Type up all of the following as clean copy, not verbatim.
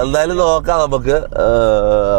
എന്തായാലും നോക്കാം നമുക്ക്.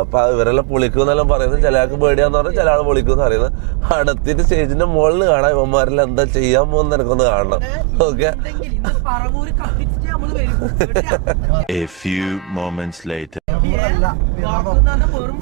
അപ്പൊ ഇവരെല്ലാം പൊളിക്കുന്നെല്ലാം പറയുന്നത്. ചില ആൾക്ക് പേടിയാന്ന് പറഞ്ഞാൽ ചില ആൾ പൊളിക്കുമെന്ന് പറയുന്നത്. അടുത്തിട്ട് സ്റ്റേജിന്റെ മുകളിൽ കാണാം ഇവന്മാരെല്ലാം എന്താ ചെയ്യാൻ പോകുന്ന എനിക്കൊന്ന് കാണണം. ഓക്കെ,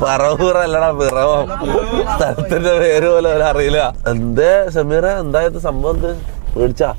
പറവൂറല്ലടാ പിറവം. സ്ഥലത്തിന്റെ പേര് പോലെ അറിയില്ല. എന്തേ സമീറ, എന്തായത് സംഭവം? എന്ത് പേടിച്ചാ?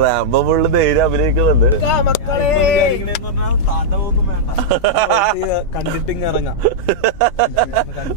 റാംബോ ഫുള്ള് ധൈര്യം അഭിനയിക്കുന്നുണ്ട്.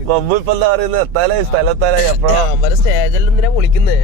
മമ്മു ഇപ്പൊ എന്താ പറയുന്നത്? എത്താലായി, സ്ഥലത്താലായി. എപ്പോഴാ സ്റ്റേജിൽ എന്തിനാ വിളിക്കുന്നത്?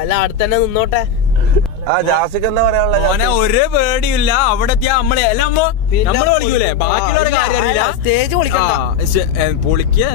അല്ല അടുത്ത് തന്നെ നിന്നോട്ടെ. ആ ജാസിക്ക് എന്താ പറയാനുള്ള? ഒരു പേടിയില്ല. അവിടെ എത്തിയാ നമ്മളെ എല്ലാം നമ്മള് വിളിക്കൂലേ, ബാക്കിയുള്ള കാര്യം അറിയില്ല. സ്റ്റേജ് പൊളിക്കണ്ട, പൊളിക്കുക.